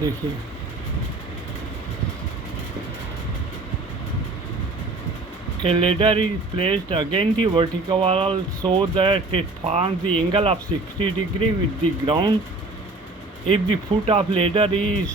देखिए a ladder is placed against the vertical wall so that it forms the angle of 60 degree with the ground. If the foot of ladder is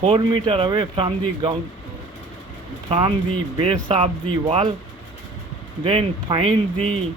4 meter away from the ground, from the base of the wall, then find the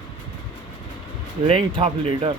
length of ladder.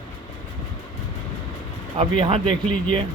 अब यहाँ देख लीजिए,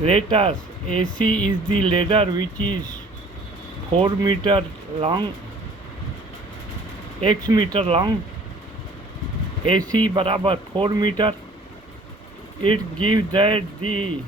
let us AC is the ladder which is 4 meter long, x meter long, AC बराबर 4 meter. It gives that the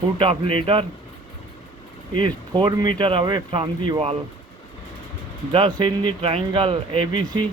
foot of ladder is 4 meter away from the wall. Thus in the triangle ABC,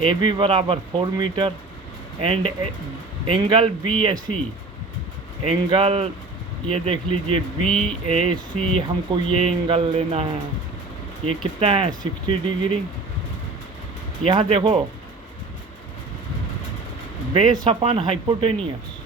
AB बराबर 4 meter and angle BAC, angle ये देख लीजिए BAC, हमको ये angle लेना है, ये कितना है 60 डिग्री। यहाँ देखो बेस अपन हाइपोटेनियस,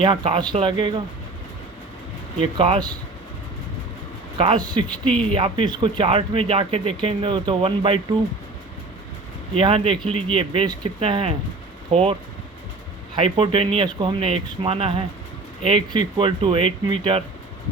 यहाँ कास्ट लगेगा, ये कास्ट 60, आप इसको चार्ट में जाके देखेंगे तो 1/2। यहाँ देख लीजिए बेस कितना है 4, हाइपोटेनियस को हमने x माना है, x equal to 8 metre,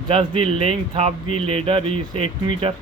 thus the length of the ladder is 8 metre.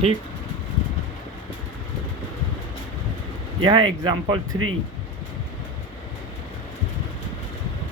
ठीक, यह एग्जाम्पल 3,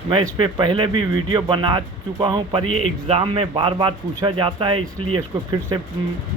मैं इस पे पहले भी वीडियो बना चुका हूँ, पर ये एग्ज़ाम में बार बार पूछा जाता है, इसलिए इसको फिर से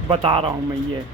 बता रहा हूँ मैं। ये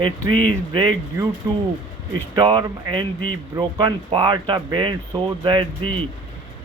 a tree is break due to storm and the broken part are bent so that the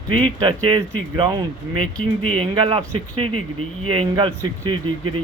tree touches the ground making the angle of 60 degree. ये angle 60 degree.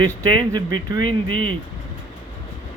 Distance between the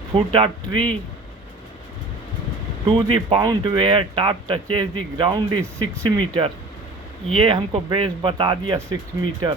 foot of tree to the point where top touches the ground is 6 मीटर। ये हमको base बता दिया 6 मीटर।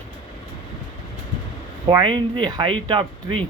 Find the height of tree,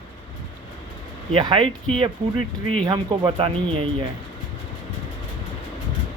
ये height की ये पूरी ट्री हमको बतानी है। ये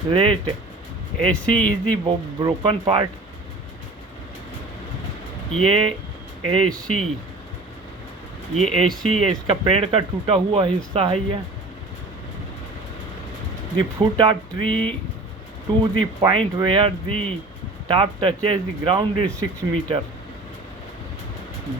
let AC is the broken part, ये AC इसका पेड़ का टूटा हुआ हिस्सा है। ये the foot of tree to the point where the top touches the ground is 6 metre.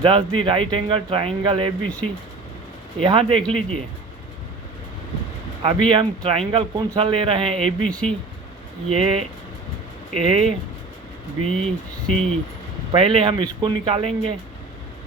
10 the right angle triangle ABC। यहाँ देख लीजिए, अभी हम ट्राइंगल कौन सा ले रहे हैं ABC, ये ABC। पहले हम इसको निकालेंगे,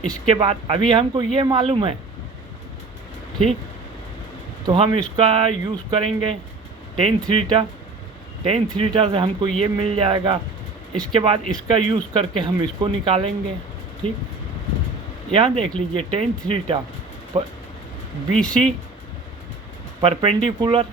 इसके बाद अभी हमको ये मालूम है, ठीक, तो हम इसका यूज़ करेंगे tan थीटा। tan थीटा से हमको ये मिल जाएगा, इसके बाद इसका यूज़ करके हम इसको निकालेंगे। ठीक, यहाँ देख लीजिए tan थीटा BC परपेंडिकुलर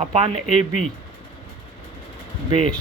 अपान AB बेस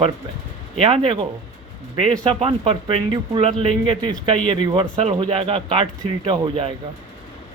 पर। यहाँ देखो बेस अपन परपेंडिकुलर लेंगे तो इसका ये रिवर्सल हो जाएगा, काट थीटा हो जाएगा।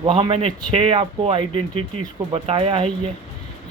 वहाँ मैंने 6 आपको आइडेंटिटीज़ को बताया है। ये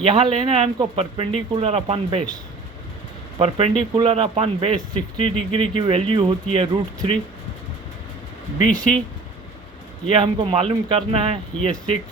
यहाँ लेना है हमको perpendicular upon base. Perpendicular upon base 60 degree की वैल्यू होती है √3। BC ये हमको मालूम करना है, ये 6।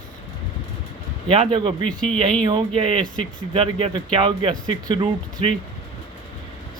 यहाँ देखो BC यहीं हो गया, ये 6 इधर गया तो क्या हो गया 6√3।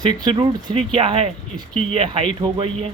6√3 क्या है, इसकी ये हाइट हो गई है।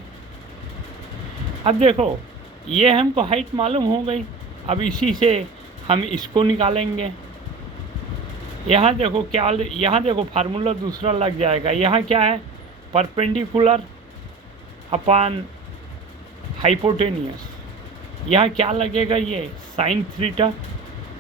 अब देखो ये हमको हाइट मालूम हो गई, अब इसी से हम इसको निकालेंगे। यहाँ देखो क्या, यहाँ देखो फार्मूला दूसरा लग जाएगा। यहाँ क्या है, परपेंडिकुलर अपान हाइपोटेनियस। यहाँ क्या लगेगा, ये साइन थीटा,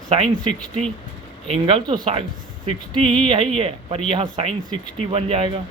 साइन 60, एंगल तो 60 ही है, पर यहाँ साइन 60 बन जाएगा।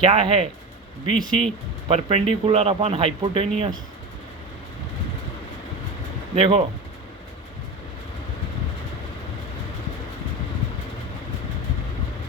क्या है BC परपेंडिकुलर अपन हाइपोटेनियस। देखो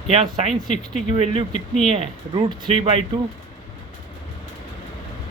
यहाँ साइन 60 की वैल्यू कितनी है, √3/2।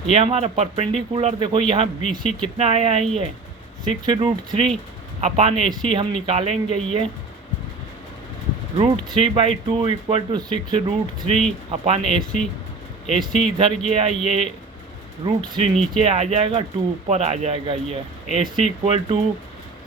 ये हमारा परपेंडिकुलर, देखो यहाँ BC कितना आया है, ये 6√3 अपान AC हम निकालेंगे। ये √3/2 = 6√3/AC। AC इधर गया, ये √3 नीचे आ जाएगा, 2 ऊपर आ जाएगा। ये AC =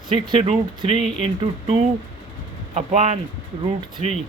6√3 × 2/√3।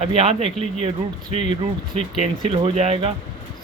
अब यहाँ देख लीजिए, √3 कैंसिल हो जाएगा,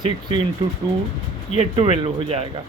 6 × 2 ये 12 हो जाएगा।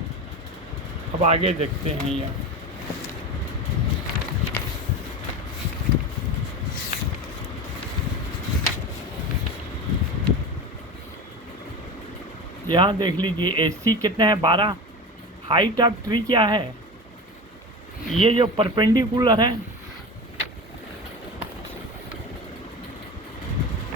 अब आगे देखते हैं। यहाँ देख लीजिए, AC कितना है, 12। हाइट ऑफ ट्री क्या है, ये जो परपेंडिकुलर है,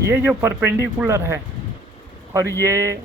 ये जो परपेंडिकुलर है और ये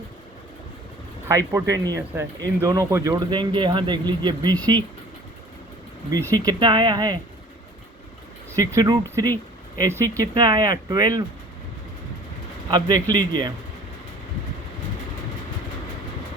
हाइपोटेनियस है, इन दोनों को जोड़ देंगे। यहाँ देख लीजिए, BC कितना आया है, 6√3। AC कितना आया, 12। अब देख लीजिए,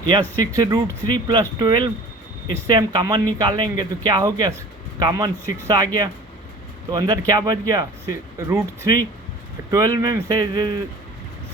यह 6√3 + 12, इससे हम कॉमन निकालेंगे तो क्या हो गया, कॉमन 6 आ गया, तो अंदर क्या बच गया, √3। 12 में से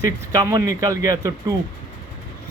6 कॉमन निकल गया तो 2।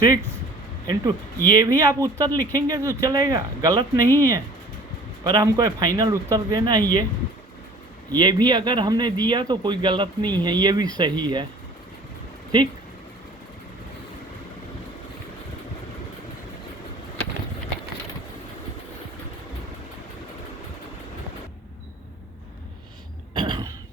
6 × ये भी आप उत्तर लिखेंगे तो चलेगा, गलत नहीं है, पर हमको फाइनल उत्तर देना है। ये भी अगर हमने दिया तो कोई गलत नहीं है, ये भी सही है। ठीक,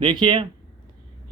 देखिए,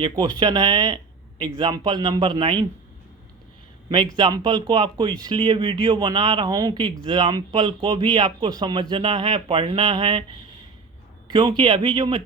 ये क्वेश्चन है एग्ज़ाम्पल नंबर 9। मैं एग्ज़ाम्पल को आपको इसलिए वीडियो बना रहा हूँ कि एग्ज़ाम्पल को भी आपको समझना है, पढ़ना है, क्योंकि अभी जो मैं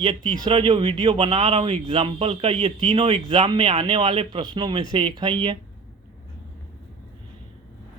ये तीसरा जो वीडियो बना रहा हूँ एग्ज़ाम्पल का, ये तीनों एग्ज़ाम में आने वाले प्रश्नों में से एक है ये।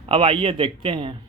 अब आइए देखते हैं।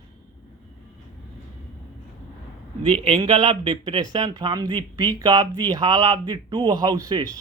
The angle of depression from the peak of the hall of the two houses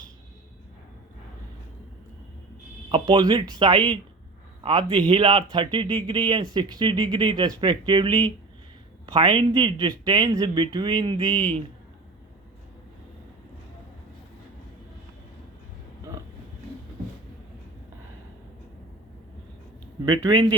opposite side of the hill are 30° and 60° respectively. Find the distance between the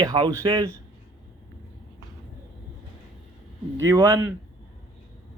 houses given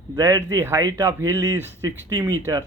that the height of hill is 60 metre.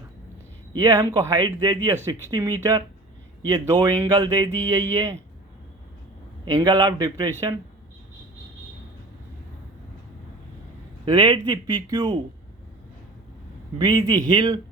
ये हमको height दे दिया 60 metre, ये दो angle दे दिए, ये angle of depression. Let the PQ be the हिल,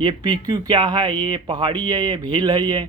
ये PQ क्या है, ये पहाड़ी है, ये हिल है। ये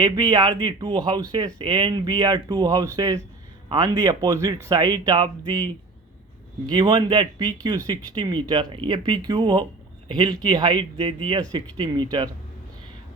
AB are the two houses, A and B are two houses on the opposite side of the given that PQ 60 metre. ये PQ हिल की हाइट दे दिया 60 मीटर।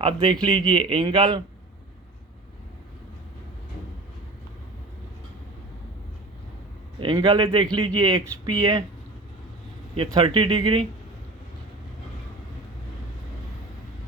अब देख लीजिए एंगल है, देख लीजिए XP है, ये 30°।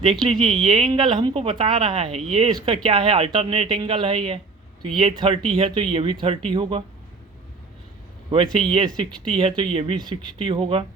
देख लीजिए, ये एंगल हमको बता रहा है, ये इसका क्या है, अल्टरनेट एंगल है ये, तो ये 30 है तो ये भी 30 होगा। वैसे ये 60 है तो ये भी 60 होगा।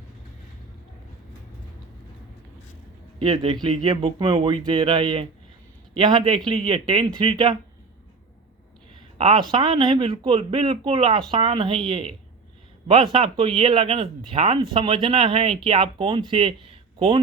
ये देख लीजिए, बुक में वही दे रहा है ये। यहाँ देख लीजिए tan थीटा, आसान है, बिल्कुल बिल्कुल आसान है ये। बस आपको ये लगना, ध्यान समझना है कि आप कौन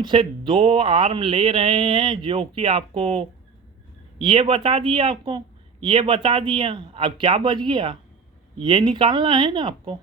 से दो आर्म ले रहे हैं, जो कि आपको ये बता दिया, आपको ये बता दिया। अब क्या बच गया, ये निकालना है ना आपको,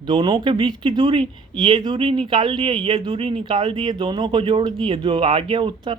दोनों के बीच की दूरी, ये दूरी निकाल लिए, ये दूरी निकाल दिए, दोनों को जोड़ दिए, दो आ गया उत्तर।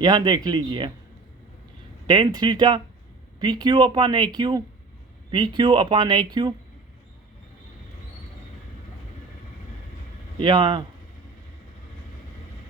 यहाँ देख लीजिए, tan थीटा PQ/AQ, PQ/AQ। यहाँ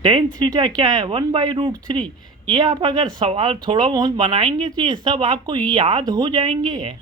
tan थीटा क्या है, 1/√3। ये आप अगर सवाल थोड़ा बहुत बनाएंगे तो ये सब आपको याद हो जाएंगे।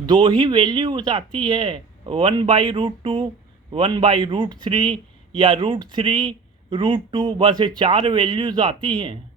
दो ही वैल्यूज आती है, 1/√2, 1/√3 या √3, √2, बस ये 4 वैल्यूज आती हैं।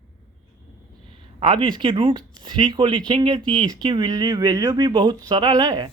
आप इसकी √3 को लिखेंगे तो इसकी वैल्यू भी बहुत सरल है,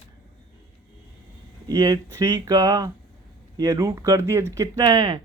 ये 3 का ये रूट कर दिए तो कितना है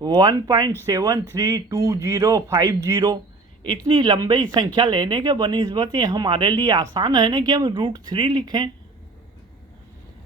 1.732050। इतनी लंबी संख्या लेने के बनिस्बत ये हमारे लिए आसान है ना कि हम √3 लिखें।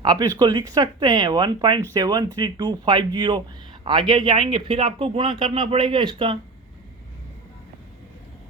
आप इसको लिख सकते हैं 1.73250। आगे जाएंगे फिर आपको गुणा करना पड़ेगा इसका।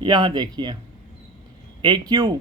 यहाँ देखिए AQ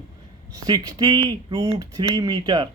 60√3 मीटर,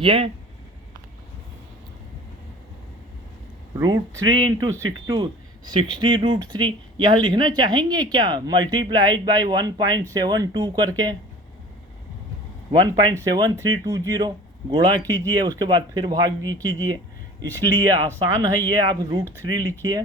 ये √3 इंटू 60√3 यहाँ लिखना चाहेंगे क्या, मल्टीप्लाइड बाय 1.72 करके 1.7320 गुणा कीजिए, उसके बाद फिर भाग कीजिए, इसलिए आसान है ये। आप √3 लिखिए।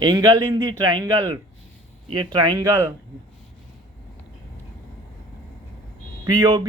एंगल इन दी ट्राइंगल, ये ट्राइंगल POB,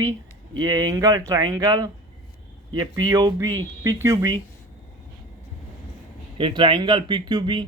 ये एंगल ट्राइंगल, ये PQB, ये ट्राइंगल PQB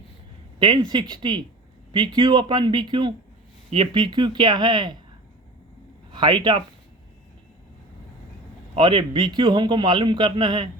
1060 PQ अपन BQ। ये PQ क्या है, हाइट ऑफ, और ये BQ हमको मालूम करना है।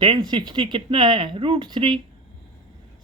1060 कितना है √3,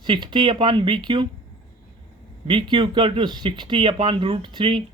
60 अपन BQ, BQ इक्वल टू 60 अपन √3।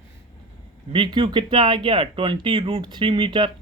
BQ कितना आ गया 20√3 metre.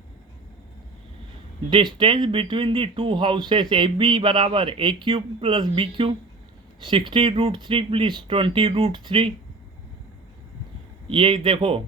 Distance between the two houses AB बराबर AQ प्लस BQ, 60√3 प्लस 20√3। ये देखो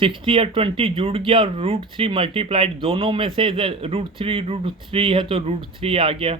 60 और 20 जुड़ गया और √3 मल्टीप्लाइड, दोनों में से √3 है तो √3 आ गया।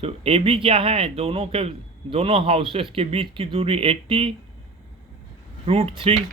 तो AB क्या है, दोनों हाउसेस के बीच की दूरी 80√3।